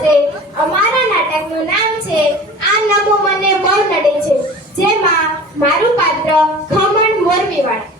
નમસ્તે. અમારા નાટકનું નામ છે આ નમો મને બહુ નડે છે, જેમાં મારું પાત્ર ખમણ મોરબીવાળા.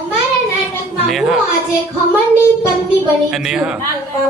અમારા નાટકમાં હું આજે ખમણની પત્ની બની છું.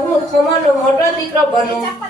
હું ખમણનો મોટો દીકરો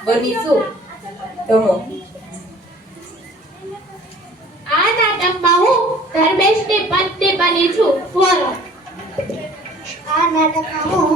બની છું. તમો આ નાટકમાં હું ધર્મેશની પત્ની બની છું. આ નાટકમાં હું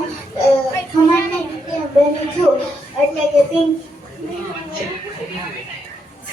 ખમણની દીકરી બની છું, એટલે કે પિંક.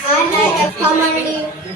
આ નાટક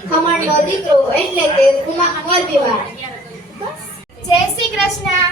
ખમણનો દીકરો એટલે કે ઉમા મોરબીવાળા. જય શ્રી કૃષ્ણ,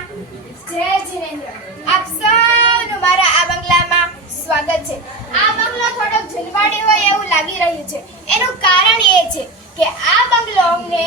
જય જીનેન્દ્ર. આપ સૌનું મારા આ બંગલામાં સ્વાગત છે. આ બંગલો થોડોક જૂનવાડી હોય એવું લાગી રહ્યું છે. એનું કારણ એ છે કે આ બંગલો અમને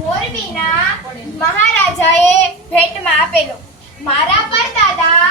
મોરબીના મહારાજાએ ભેટમાં આપેલો. મારા પરદાદા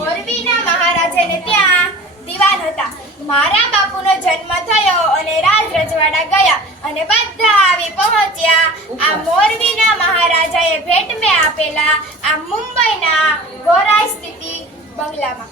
મોરબીના મહારાજાને ત્યાં દીવાન હતા. મારા બાપુનો જન્મ થયો અને રાજ રજવાડા ગયા અને બધા આવી પહોંચ્યા આ મોરબીના મહારાજાએ ભેટમાં આપેલા આ મુંબઈના ગોરાઈ સ્થિતિ બંગલામાં.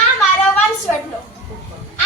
આ મારો વંશવટલો.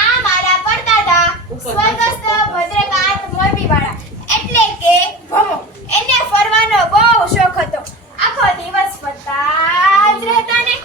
આ મારા પરદાદા સ્વર્ગસ્થ ભદ્રકાંત મોરબીવાળા એટલે કે ભમો. એને ફરવાનો બહુ શોખ હતો. આખો દિવસ ફરતા જ રહેતા ને.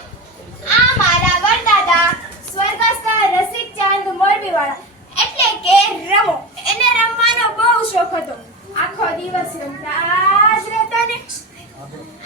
આ મારા વરદાદા સ્વર્ગસ્થ રસિકચંદ મોરબીવાળા એટલે કે રમો. એને રમવાનો બહુ શોખ હતો. આખો દિવસ રમતા જ રહેતા ને.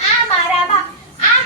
આ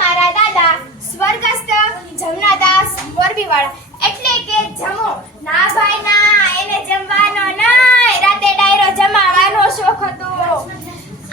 મારા દાદા સ્વર્ગસ્થ જમનાદાસ મોરબીવાળા એટલે કે જમો. ના ભાઈ ના, એને જમવાનો નહીં, રાતે ડાયરો જમાવાનો શોખ હતો.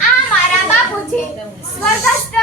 આ મારા બાપુજી સ્વર્ગસ્થ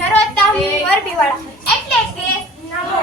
નરોત્તમ મોરબીવાળા એટલે કે નમો.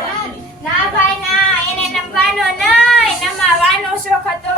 ના ભાઈ ના, એને નમવાનો નહીં, નમાવાનો શોખ હતો,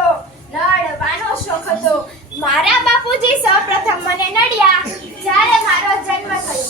નડવાનો શોખ હતો. મારા બાપુજી સૌપ્રથમ મને નડ્યા જ્યારે મારો જન્મ થયો.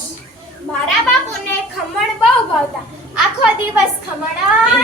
મારા બાપુને ખમણ બહુ ભાવતા. આખો દિવસ ખમણ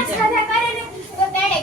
જ ખાધા કરે ને. તો તેણે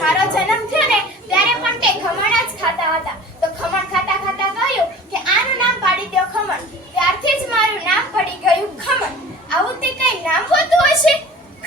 મારો જન્મ થયો ને ત્યારે પણ તે ખમણ જ ખાતા હતા. તો ખમણ ખાતા ખાતા કહ્યું કે આનું નામ પાડી દો ખમણ. ત્યારથી જ મારું નામ પડી ગયું ખમણ. આવું તે કઈ નામ હોતું હશે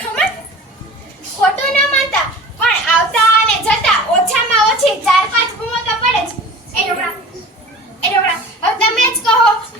ખમણ? ખોટું ન માનતા, પણ આવતા અને જતા ઓછામાં ઓછી 4-5 બૂમો તો પડે જ. એ ઢોકળા, હવે તમે જ કહો,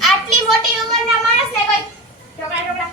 આટલી મોટી ઉંમરના માણસને કોઈ ઢોકળા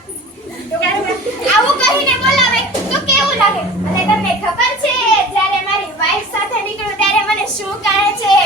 આવું કહીને બોલાવે તો કેવું લાગે? અને તમને ખબર છે જ્યારે મારી વાઈફ સાથે નીકળું ત્યારે મને શું કહે છે?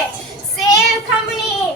સેવ ખમણી.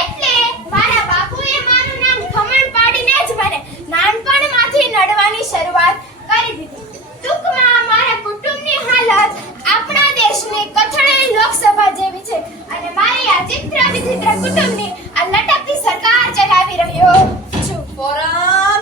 એટલે મારા બાપુએ મારું નામ ખમણ પાડીને જ મને નાનપણમાંથી નડવાની શરૂઆત કરી દીધી. ટૂંકમાં મારા કુટુંબની હાલત આપણા દેશની કથળી લોકસભા જેવી છે અને મારી આ ચિત્ર વિચિત્ર કુટુંબની આ લટકતી સરકાર ચલાવી રહ્યો છું. ફોરમ.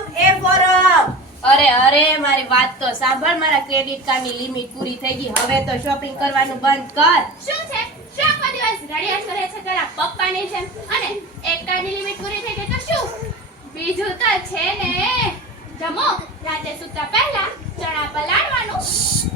અરે મારી વાત તો સાંભળ. મારા ક્રેડિટ કાર્ડની લિમિટ પૂરી થઈ ગઈ. હવે તો શોપિંગ કરવાનું બંધ કર. શું છે? આખો દિવસ રડ્યા કરે છે તારા પપ્પાની જેમ. અને એક કાર્ડની લિમિટ પૂરી થઈ ગઈ તો શું? બીજું તો છે ને, જમો. રાતે સૂતા પહેલા ચણા પલાળવાનું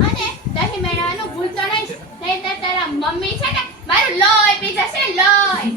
અને દહીં મેળવવાનું ભૂલતો નહીં. નહીંતર તારા મમ્મી છે ને મારું લોહી પી જશે, લોહી.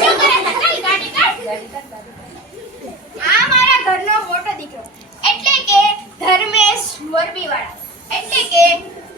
શું કરે છે? કઈ ગાડી કાઢ. આ મારા ઘરનો મોટો દીકરો એટલે કે ધર્મેશ મોરબીવાળા એટલે કે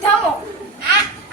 ધમો.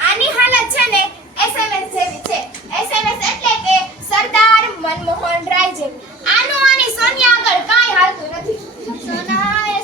આની હાલત છે ને SMS જેવી છે. SMS એટલે કે સરદાર મનમોહન રાય જેવી. આની સોનિયા આગળ કાંઈ હાલતું નથી. સોના આઈ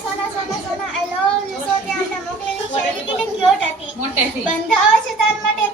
લવ યુ સોનિયા મોકલેલી છે કે ક્યુટ હતી. બંધાવો છે તાર માટે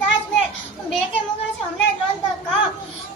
તાજમહેલ. બે કે મુગા છે હમણાં લોન પર કાપ.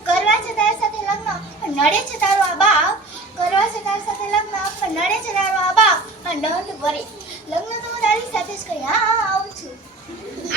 કરવા છે તાર સાથે લગ્ન, નડે છે તારો આ બાપ. કરવા છે તાર સાથે લગ્ન, નડે છે તારો આ બાપ. ડોન્ટ વરી, લગ્ન તો હું તારી સાથે જ કરી. હા આવું છું.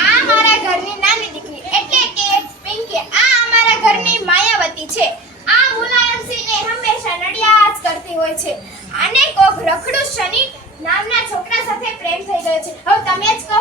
આ મારા ઘરની નાની દીકરી એટલે કે પિંકી. આ અમારા ઘરની માયાવતી છે. આ મુલાયમસિંહને હંમેશા નડિયા જ કરતી હોય છે. આને કોક રખડું શનિ નામના છોકરા સાથે પ્રેમ થઈ ગયો છે. હવે તમે જ કહો,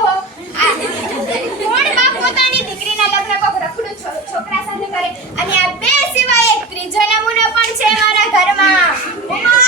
કોણ બાપ પોતાની દીકરીના લગ્ન કોક રખડું છોકરા સાથે કરે? અને આ બે સિવાય એક ત્રીજો નમૂનો પણ છે મારા ઘરમાં. ઉમંગ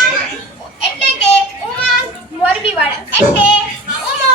એટલે કે ઉમંગ મોરબીવાળા એટલે ઉમો.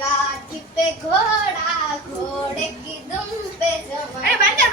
गाड़ी पे घोड़ा घोड़े की दुम पे जवान. अरे बंदर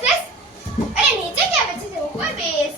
बेस. अरे नीचे क्या बच्चे से ऊपर बेस.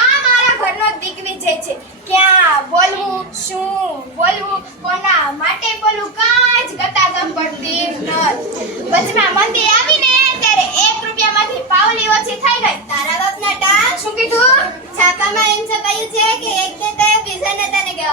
આ મારા ઘરનો દીકરો જાય છે. ક્યાં બોલવું, શું બોલવું, કોના માટે બોલવું, કાંઈ જ ગતાગમ પડતી નથી. વચમાં મંદી આવીને ત્યારે 1 રૂપિયામાંથી પાવલી ઓછી થઈ ગઈ. તારા બાપના ટાણ શું કીધું? છાપામાં એમ છપાયું છે કે એક ને તે બીજાને તને કે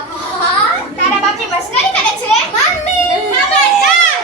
તારા બાપની મસ્કરી કરે છે. મમ્મી ખબરદાર.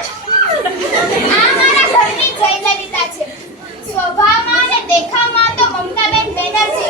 આ મારા ઘરની જયલલિતા છે. સ્વભાવમાં અને દેખાવમાં તો મમતાબેન બેનર્જી.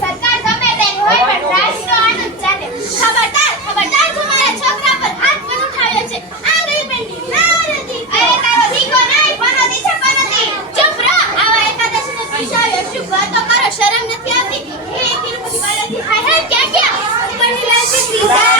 સરકાર ગમે તેની હોય પણ રાજ તો આનું જ ચાલે. ખબરદાર ખબરદાર તું મારા છોકરા પર હાથ પણ ઉઠાવ્યો છે. આ ગઈ બેનની નારદી. અરે તારો દીકો નહીં પનોતી છે પનોતી. ચૂપ રહો. આવા એકાદશીનો ત્રિશાળ શું વાતો કરો, શરમ નથી આવતી? હે તિરુપતિ બાલાજી હાય હાય ક્યાં ક્યાં બની લાલજી ત્રીજા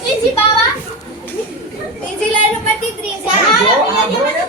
શ્રીજી બાવા ત્રીજી લાઈન ઉપરથી ત્રીજા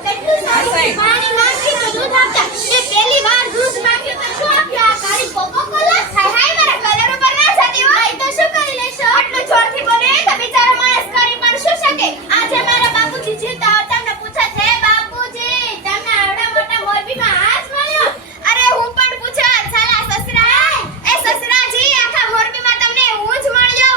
કેટલું સારું પાણી નાખી તો દૂધ આપતા. તે પહેલી વાર દૂધ નાખ્યું તો શું આપ્યા? કાળી કોકો કોલા. હાય હાય મારા કલર ઉપર ના જતી હોય તો શું કરી લેશો? આટલું જોરથી બોલે તો બિચારો માણસ કરી પણ શું શકે? આજે મારા બાપુજી જીવતા હતા. તમને પૂછે છે બાપુજી તમને આવડા મોટા મોરબીમાં હાથ મળ્યો? અરે હું પણ પૂછા સાલા સસરા. એ સસરાજી આખા મોરબીમાં તમને હું જ મળ્યો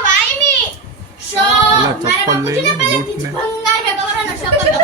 વાયમી. શો મારા બાપુજીને પહેલેથી જ ભંગાર મે ગૌરવનો શોખ હતો.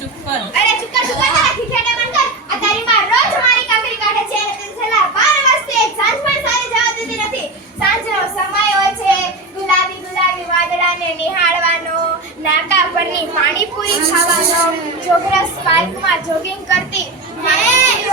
ચૂપ કર અરે ચૂપ કર તારા ખીખેડા બંધ કર. આ તારી માં રોજ મારી કાકરી કાઢે છે અને તને છેલ્લા 12 વર્ષથી એક સાંજ પણ સારી જવા દીધી નથી. સાંજનો સમય હોય છે ગુલાબી ગુલાબી વાદળાને નિહાળવાનો, નાકા પરની પાણીપુરી ખાવાનો, જોગરસ પાર્કમાં જોગિંગ કરતી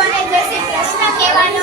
અને જય શ્રી કૃષ્ણ કહેવાનો.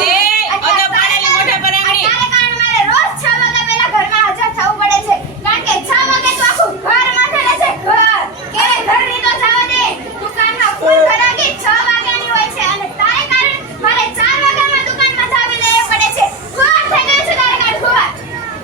ઓદો પાડેલી મોઢે પર એમની. તારે કારણે મારે રોજ 6 વાગ્યા પહેલા ઘરમાં હાજર થવું પડે છે. કારણ કે 6 વાગે તો આખું ઘર માથે રહે છે. ઘર કેરે ઘરની તો જવા દે. દુકાનમાં ફૂલ ઘરાકી 6 વાગ્યાની હોય છે અને તારે કારણે મારે 4 વાગ્યામાં દુકાનમાં જાવી લેવું પડે છે. ખોર થઈ ગયું છે તારે કારણે ખોર.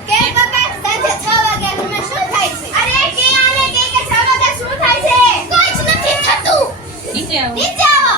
કે તો કે સાંજે 6 વાગ્યા તમે શું થાય છે? અરે કે આને કે 6 વાગ્યા શું થાય છે? કોઈ જ નથી થતું. નીચે આવો. નીચે આવો.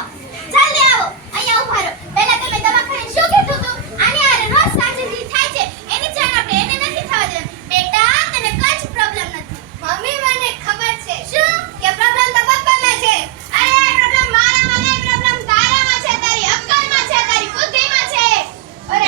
જલ્દી આવો. અહીંયા ઉભા રહો. પહેલા તમે દવાખાને શું કીધું તું? આને આરે રોજ સાંજે જે થાય છે એની જાણ આપણે એને નથી થવા દેવાની. બેટા તને કઈ જ પ્રોબ્લેમ નથી. મમ્મી મને ખબર છે. શું? કે પ્રોબ્લેમ તો પપ્પામાં છે. અરે પ્રોબ્લેમ મારામાં નહીં, પ્રોબ્લેમ તારામાં છે, તારી અક્કલમાં છે, તારી બુદ્ધિમાં છે. અરે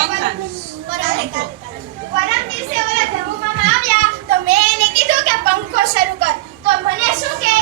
પરમ દિવસે ઓલા ધમુ મામા આવ્યા તો મેં એને કીધું કે પંખો શરૂ કર. તો મને શું કે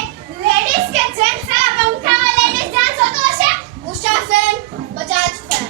લેડીઝ કે જેન્ટ્સ આ પંખામાં લેડીઝ ડાન્સ હોતો હશે? Usha fan, Bajaj fan.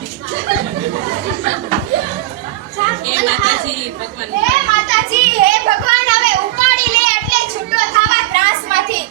હે માતાજી ભગવાન. હે માતાજી, હે ભગવાન હવે ઉપાડી લે એટલે છૂટો થાવા ત્રાસમાંથી.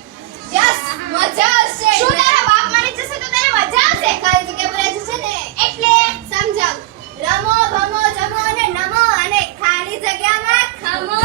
યસ મજા આવશે. શું તારા બાપ મારી જશે તો તને મજા આવશે? ખાલી જગ્યા ભરાઈ જશે ને એટલે સમજાવ. રમો ભમો જમો અને નમો અને ખાલી જગ્યામાં ખમો.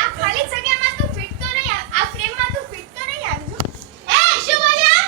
આ ખાલી જગ્યામાં તું ફિટ તો નહીં આ ફ્રેમમાં તું ફિટ તો નહીં આવી. એ શું બોલ્યા?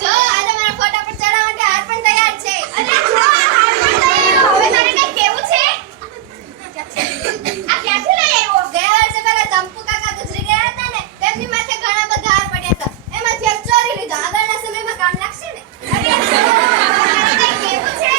જો આજે મારા ફોટા પર ચડાવવા માટે હાર પણ તૈયાર છે. અને જો આ હાર પણ તૈયાર. હવે તારે કઈ કેવું છે? આ ક્યાંથી લઈ આવ્યો? ગયા વર્ષે પેલા ચંપુ કાકા ગુજરી ગયા હતા ને તેમની માથે ઘણા બધા હાર પડ્યા હતા. એમાંથી એક ચોરી લીધો. આગળના સમયમાં કામ લાગશે ને. અરે તારે કઈ કેવું છે?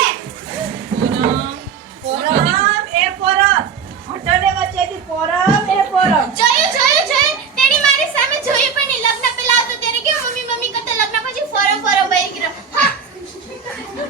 જોયું. તેની મારી સામે જોયું પણ નહીં. લગ્ન પહેલા આવતો તેને કે મમ્મી કરતા લગ્ન પછી ફોરમ બરી ગયો. હા.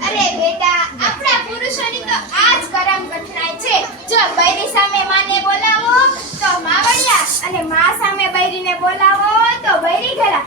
અરે બેટા આપણા પુરુષોની તો આ જ કરમ કઠણાઈ છે. જો બૈરી સામે માને બોલાવો તો માવડિયા અને માં સામે બૈરીને બોલાવો તો બૈરી ગલા.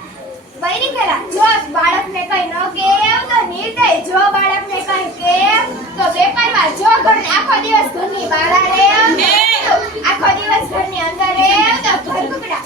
જો બાળકને કઈ ન કેવ તો નિર્દય. જો બાળકને કઈ કેવ તો બેપરવા. જો ઘરને આખો દિવસ ઘરની બહાર રહે, આખો દિવસ ઘરની અંદર રહે તો ઘર કુકડા.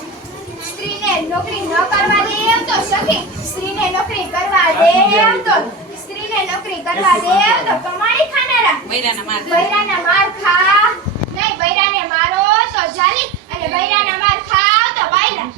સ્ત્રીને નોકરી ન કરવા દેવ તો સખી. સ્ત્રીને નોકરી કરવા દેવ તો કમાણી ખાનારા. બૈરાના માર ખા નહીં, બૈરાને મારો તો જાલી અને બૈરાના માર ખાવ તો બાયલા.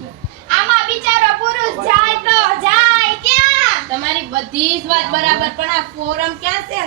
આમાં બિચારો પુરુષ જાય તો જાય ક્યાં? તમારી બધી જ વાત બરાબર પણ આ ફોરમ ક્યાં છે?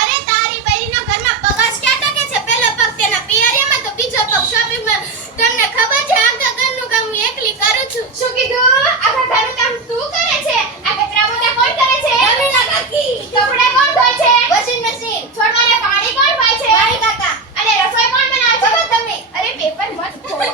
અરે તારી બૈરીનો ઘરમાં પગાસ ક્યાં ટકે છે? પહેલો પગ તેના પિયરિયામાં તો બીજો પગ શોપિંગમાં. તમને ખબર છે આખા ઘરનું કામ હું એકલી કરું છું. શું કીધું? આખા ઘરનું કામ તું કરે છે? આ કચરા પોતા કોણ કરે છે? રમીલા કાકી. કપડા કોણ ધોય છે? Washing machine. છોડવાને પાણી કોણ પાય છે? મારી કાકા. અને રસોઈ કોણ બનાવે છે? તમે. અરે પેપર મત ખોલ.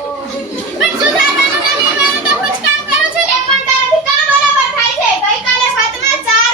પણ સુધારવાનું નહીં, મારું તો કુછ કામ કરું છું ને પણ તારાથી કામ બરાબર થાય છે. ગઈકાલે ભાતમાં 4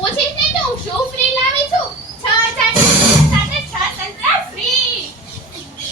પૂછીશ નહીં તો હું શું ફ્રી લાવી છું 6 સાથે 6 સંતરા ફ્રી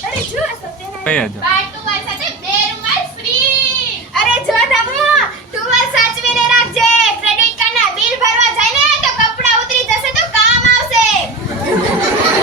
અરે જો આ સત્યનારાયણ કઈ હતા? બાટુવાલ સાથે 2 રૂમાલ ફ્રી અરે જો ધમુ ટુવાલ સાચવીને રાખજે ક્રેડિટ કાર્ડના બિલ ભરવા જાય ને તો કપડા ઉતરી જશે તો કામ આવશે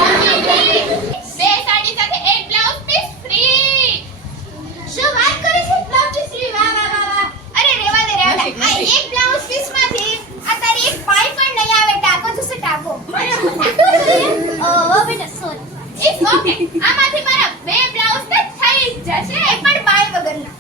2 સાડી સાથે 1 બ્લાઉઝ પીસ ફ્રી શું વાત કરે છે બ્લાઉઝ પીસ ફ્રી વાહ વાહ વાહ વાહ અરે રેવા દે આ એક બ્લાઉઝ પીસ માંથી આ તારી એક પાઈ પણ નહીં આવે ટાકો જશે ટાકો ઓ બેટા સોરી ઇટ્સ ઓકે આમાંથી મારા 2 બ્લાઉઝ તો થઈ જ જશે એક પણ પાઈ વગરના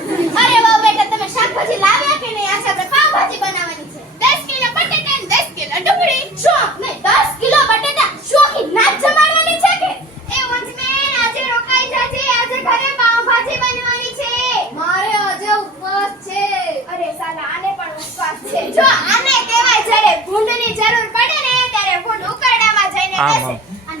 અરે વાહ બેટા તમે શાકભાજી લાવ્યા કે નહીં આજે આપણે પાવભાજી બનાવવાની છે 10 કિલો બટાટા અને 10 કિલો ડુંગળી શું નહીં 10 કિલો બટાટા શું કે નાચ જમાડવાની છે કે એ વોચમેન આજે રોકાઈ જાજે આજે ઘરે પાવભાજી બનવાની છે મારે આજે ઉપવાસ છે અરે સાલા આને પણ ઉપવાસ છે જો આને કહેવાય જ્યારે ભૂંડની જરૂર પડે ને ત્યારે ભૂંડ ઉકરડામાં જઈને આમ, બેસે આમ.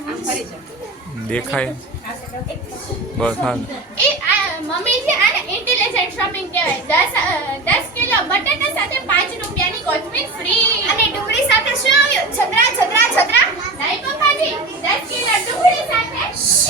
આને દેખાય બસ હાલ. એ મમ્મી છે આને ઇન્ટેલિજન્ટ શોપિંગ કહેવાય 10 કિલો બટાટા સાથે 5 રૂપિયાની કોથમીર ફ્રી અને ડુંગળી સાથે શું આવ્યું છત્રા છત્રા છત્રા નહીં પપ્પાજી 10 કિલો ડુંગળી સાથે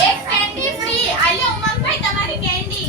એક કેન્ડી ફ્રી આલ્યો ઉમંગભાઈ તમારી કેન્ડી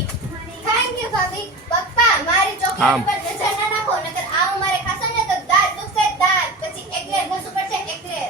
થેન્ક યુ ભાભી પપ્પા મારી આમ. ચોકલેટ પર નજર ના નાખો નકર આવું મારે ખાશો ને તો દાંત દુખશે દાંત પછી એકલેર ઘસવું પડશે એકલેર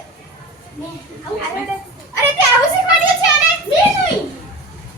અરે તે આવું શીખવાડ્યું છે આને નહીં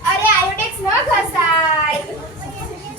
અરે આયોડેક્સ ન ઘસાય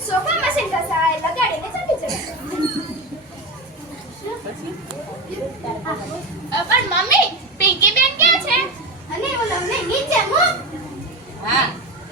સોફા મશીન ઘસાય લગાડીને ચડી જાય પણ મમ્મી પિંકી બેન ક્યાં છે અને ઓલો અમને નીચે મૂક હા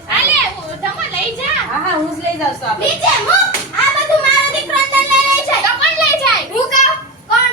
આલે ધમો લઈ જા હા હા હું જ લઈ જાઉં છું આપણે નીચે મૂક આ બધું મારો દીકરો અંદર લઈ જાય તો કોણ લઈ જાય હું કહું કોણ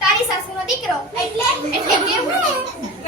તારી સાસુનો દીકરો એટલે કે હું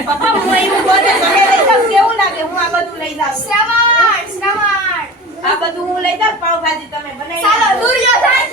પપ્પા હું એવું બોલે તમે લઈ જાવ કેવું લાગે હું આ બધું લઈ જાઉં શ્રવણ શ્રવણ આ બધું હું લઈ જાઉં પાવભાજી તમે બનાવી ચાલો આપો. દુર્યોધન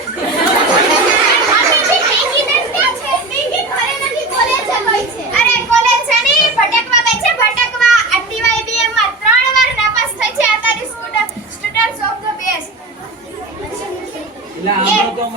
મમ્મીજી પિંકી બેન ક્યાં છે પિંકી ઘરે નથી કોલેજ ગઈ છે અરે કોલેજ છે ની ભટકવા ગઈ છે ભટકવા આટલી વાર બીએમ માં 3 વાર નાપાસ થઈ છે આ તારી students of the best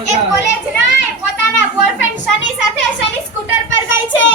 A college નહીં પોતાના બોયફ્રેન્ડ શની સાથે શની સ્કૂટર પર ગઈ છે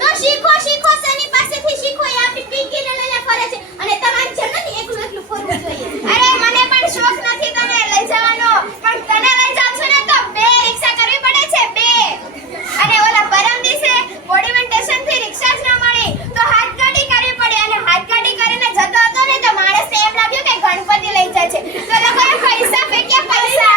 તો શીખો શીખો શની પાસેથી શીખો એ આપણી પિંકીને લઈને ફરે છે અને તમારી જેમ નથી એકલું એકલું ફરવું જોઈએ અરે મને પણ શોખ નથી તને લઈ જવાનો પણ તને લઈ જાવ છું ને તો 2 રિક્ષા કરવી પડે છે 2 અને ઓલા પરમ દિવસે મોડિમેન્ટેશન થી રિક્ષા જ ન મળી તો હાથગાડી કરવી પડી અને હાથગાડી કરીને જતો હતો ને તો માણસને એમ લાગ્યું કે ગણપતિ લઈ જાય છે તો લોકોએ પૈસા ફેંક્યા પૈસા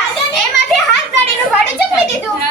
એમાંથી હાથગાડીનું ભાડું ચૂકવી દીધું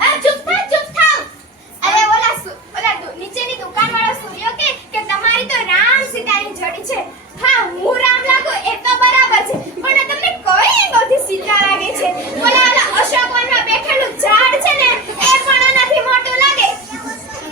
આ ચૂપ થાવ અરે ઓલા નીચેની દુકાનવાળો સૂર્યો કે તમારી તો રામ સીતાની જોડી છે હા હું રામ લાગુ એ તો બરાબર છે પણ તમને કઈ એંગલથી સીતા લાગે છે ઓલા અશોકવનમાં બેઠેલું ઝાડ છે ને એ પણ આનાથી મોટું લાગે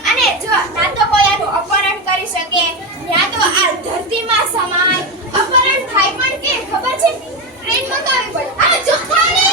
અને જો ના તો કોઈ આનું અપહરણ કરી શકે ના તો આ ધરતીમાં સમાય અપહરણ થાય પણ કે ખબર છે ટ્રેનમાં તો આવી પડે આ ચૂપ થાવ ને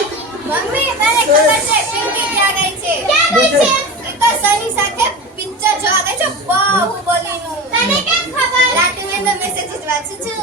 મમ્મી તને ખબર છે પિંકી ક્યાં ગઈ છે ક્યાં ગઈ છે એ તો સની સાથે પિક્ચર જોવા ગઈ છે બાહુબલીનું તને કેમ ખબર રાતે મેં તો મેસેજ જ વાંચું છું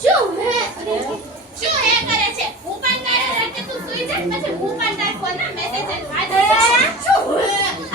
શું હે કરે છે હું પણ કાલે રાતે તું સુઈ જા પછી હું પણ તાર ફોનમાં મેસેજ જ વાંચું છું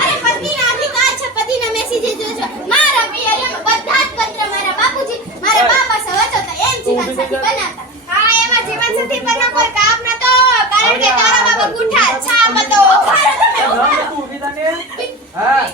અરે પતિના અધિકાર છે પતિના મેસેજ જોજો મારા પિયરમાં બધા જ પત્ર મારા બાપુજી મારા બા પાસે વાંચતા એમ જીવનસાથી બનાવતા હા એમાં જીવનસાથી બનવા કોઈ કામ નતો કારણ કે તારા બાબા ગુઠા છાપ હતો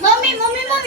મમ્મી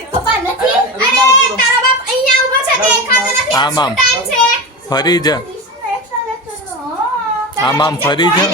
પપ્પા નથી અરે તારો બાપ અહીંયા ઊભો છે દેખાતો નથી આમ, આમ. ટાઈમ છે ફરી જા આમ ફરી જા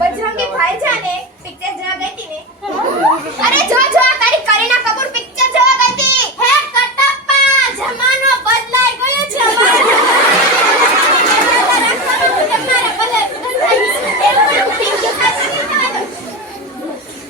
બજરંગી ભાઈજાને પિક્ચર જોવા ગઈ હતી ને અરે જો આ તારી કરીના કપૂર પિક્ચર જોવા ગઈ હતી હે કટપ્પા જમાનો બદલાઈ ગયો છે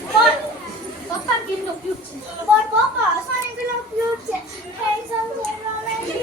પપ્પા કેટલો ક્યુટ છે પર પપ્પા સોની કેટલો ક્યુટ છે હેન્ડસમ છે રોમેન્ટિક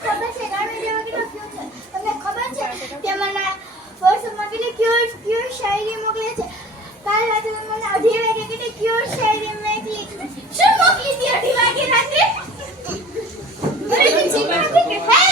ખબર છે ગાડી જેવો કેટલો ક્યુટ છે તમને ખબર છે કે મને વોટ્સએપમાં કેટલી ક્યુટ શાયરી મોકલે છે કાલ રાતે મને 2:30 વાગે કેટલી ક્યુટ શાયરી મોકલી શું મોકલી હતી 2:30 વાગે રાતે અરે તું ચીકતી કે હે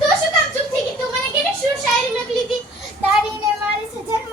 તું શું કામ ચૂપ થઈ ગઈ તું મને કેટલી શું શાયરી મોકલી હતી તારી ને મારી છે જન્મ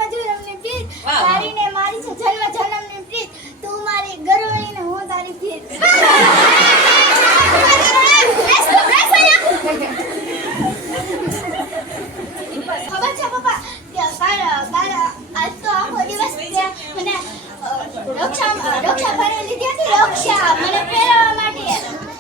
રક્ષા ભરેલી લીધી હતી રક્ષા મને ફેરવવા માટે.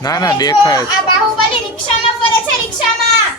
ના ના દેખાય આ બાહુબલી રિક્ષામાં ફરે છે રિક્ષામાં.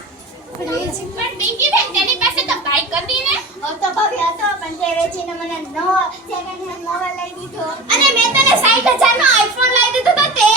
પણ પિંકી બેન તેની પાસે તો બાઈક હતી ને. તો ભાભી હતો પણ તે વેચીને મને નવો સેકન્ડ હેન્ડ મોબાઈલ લઈ દીધો. અને મેં તને 60,000 નો આઈફોન લઈ દીધો તો તે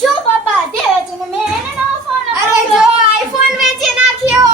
શું પપ્પા તે વેચીને મેં એને નવો ફોન આપ્યો. અરે જો આઈફોન વેચી નાખ્યો.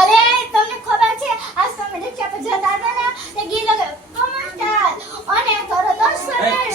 અરે તમને ખબર છે આજ તમે રિક્ષા પર જતા હતા ને તે ગીત લગાવ્યું કમરદાર અને તરત જ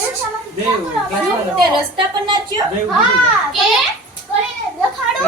રિક્ષામાંથી તે રસ્તા પર નાચ્યો. હા કે કરીને દેખાડો.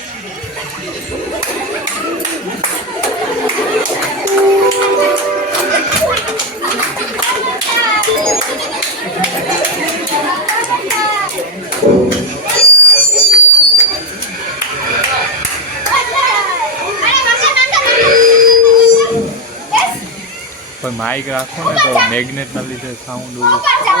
પણ માઇક રાખો ને તો મેગ્નેટ ના લીધે સાઉન્ડ ઉપર જા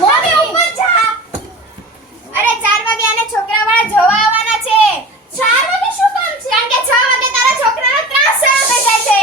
મોમી ઉપર જા. અરે 4 વાગે આને છોકરાવાળા જોવા આવવાના છે. 4 વાગે શું કામ છે? કારણ કે 6 વાગે તારા છોકરાનો ત્રાસ શરૂ થઈ જાય છે.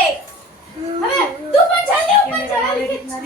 હવે તું પણ જલ્દી ઉપર જા.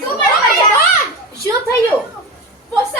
તું પણ ઉપર જા. શું થયું? 5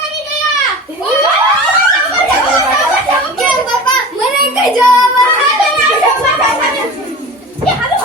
વાગી ગયા. કેમ બાપા મને કઈ જવાબ એ હાલો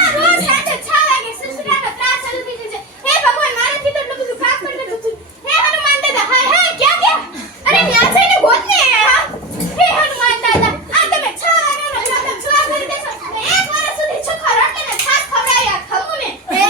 આ રોજ સાંજે 6 વાગે સસુરાનો ત્રાસ શરૂ થઈ જાય છે. હે ભગવાન મારાથી તો એટલું બધું કામ કરી દીધું. હે હનુમાન દાદા હાય હે ક્યાં અરે ન્યા જઈને ગોત ને. હે હનુમાન દાદા આ તમે 6 વાગ્યાનો પ્રોગ્રામ જોવા કરી દેશો અને 1 વર્ષ સુધી ચોખા રોટલીને છાશ ખવડાવ્યા ખમુને. એ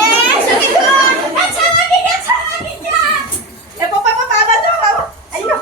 શું કીધું? આ 6 વાગી ગયા. એ પપ્પા પપ્પા આ બાજુ આવો. આયો.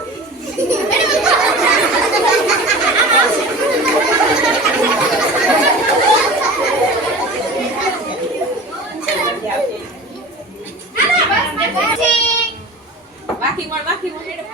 વાકી વણ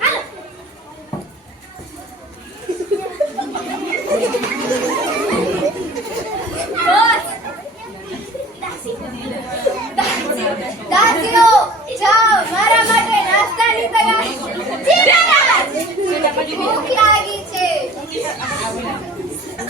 હાલો. દાસીઓ જાઓ મારા માટે નાસ્તાની તૈયારી. ભૂખ લાગી છે.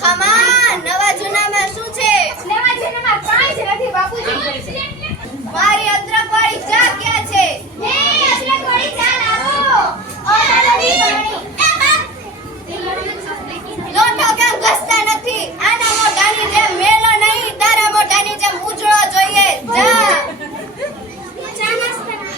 ખમા નવા જૂનામાં શું છે? નવા જૂનામાં કાંઈ જ નથી બાપુજી. મારી અદરક વાળી ચા ક્યાં છે? હે અદરક વાળી ચા લાવો. લોટો કેમ ઘસતા નથી? આના મોઢાની જેમ મેલો નહીં, તારા મોઢાની જેમ ઉજળો જોઈએ.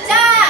ચા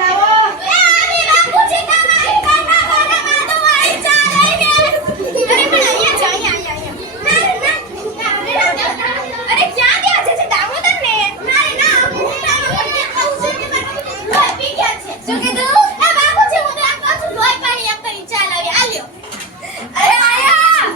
લાવો. એ આની બાપુજી તમારી કાકા બોલે માધુ વાળી ચા લઈને. અરે પણ અહીંયા છે, અહીંયા. અરે ક્યાં ગયા છે દામોદર ને? ના હું તારો ખાઉં છું કે લોહી પી ગયા છે. શું કીધું? એ બાપુજી હું તો આ પાછું લોહી પાણી એક કરી ચા લાવી આલ્યો. અરે આયા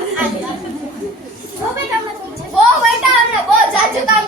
ઓ બેટા મત ઓ બેટા અમને બહુ જાજુ કામ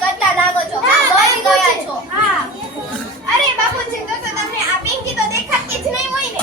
કરતા લાગો છો. લોહી ગયા છો. હા અરે બાપુજી તો તમને આ પિંકી તો દેખાતી જ નહીં હોય ને.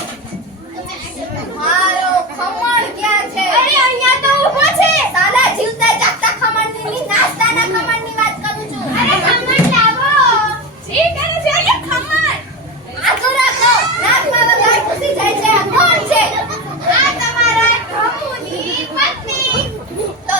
મારો ખમણ ક્યાં છે? અરે અહીંયા તો ઊભો છે. સાલા જીવતા જાગતા ખમણની ની નાસ્તાના ખમણની વાત કરું છું. અરે ખમણ લાવો. જી કરે છે અહીંયા ખમણ. આ તો રાખો. નાકમાં વગાડ ખુશી જાય છે. આ કોણ છે? આ તમારા ધમુની પત્ની. તો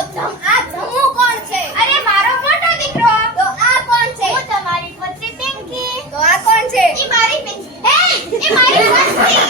આ ધમુ કોણ છે? અરે મારો મોટો દીકરો. તો આ કોણ છે? હું તમારી પત્ની પિંકી. તો આ કોણ છે? ઈ મારી પિંકી. હે ઈ મારી પત્ની.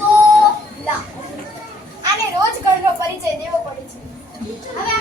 તો લા આને રોજ ઘરનો પરિચય દેવો પડે છે. હવે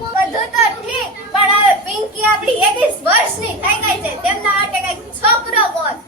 બધું તો ઠીક પણ હવે પિંકી આપણી 21 વર્ષની થઈ ગઈ છે. તેમના માટે કઈક છોકરો ગોત.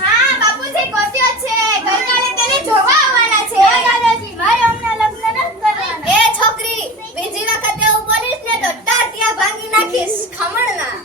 હા બાપુજી ગોત્યો છે. ગઈકાલે તેને જોવા આવવાના છે. દાદાજી મારે હમણાં લગ્ન ન કરવાના. એ છોકરી બીજી વખત એવું બોલીશ ને તો ટાટિયા ભાંગી નાખીશ ખમણના.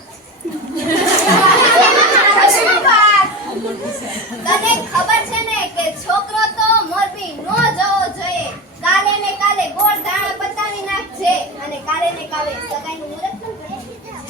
તને ખબર છે ને કે છોકરો તો મોરબી નો જવો જોઈએ. કાલે ને કાલે ગોળ દાણા પતાવી નાખજે અને કાલે ને કાલે સગાઈનું મુહૂર્ત પણ કરે.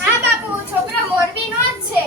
હા બાપુ છોકરો મોરબી નો જ છે.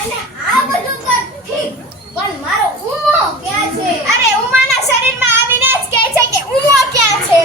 અને આ બધું તો ઠીક પણ મારો ઉમો ક્યાં છે? અરે ઉમાના શરીરમાં આવીને જ કહે છે કે ઉમો ક્યાં છે?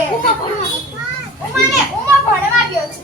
ઉમો ભણવા ગયો છે.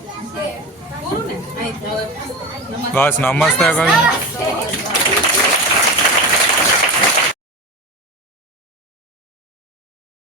બસ નમસ્તે કરો.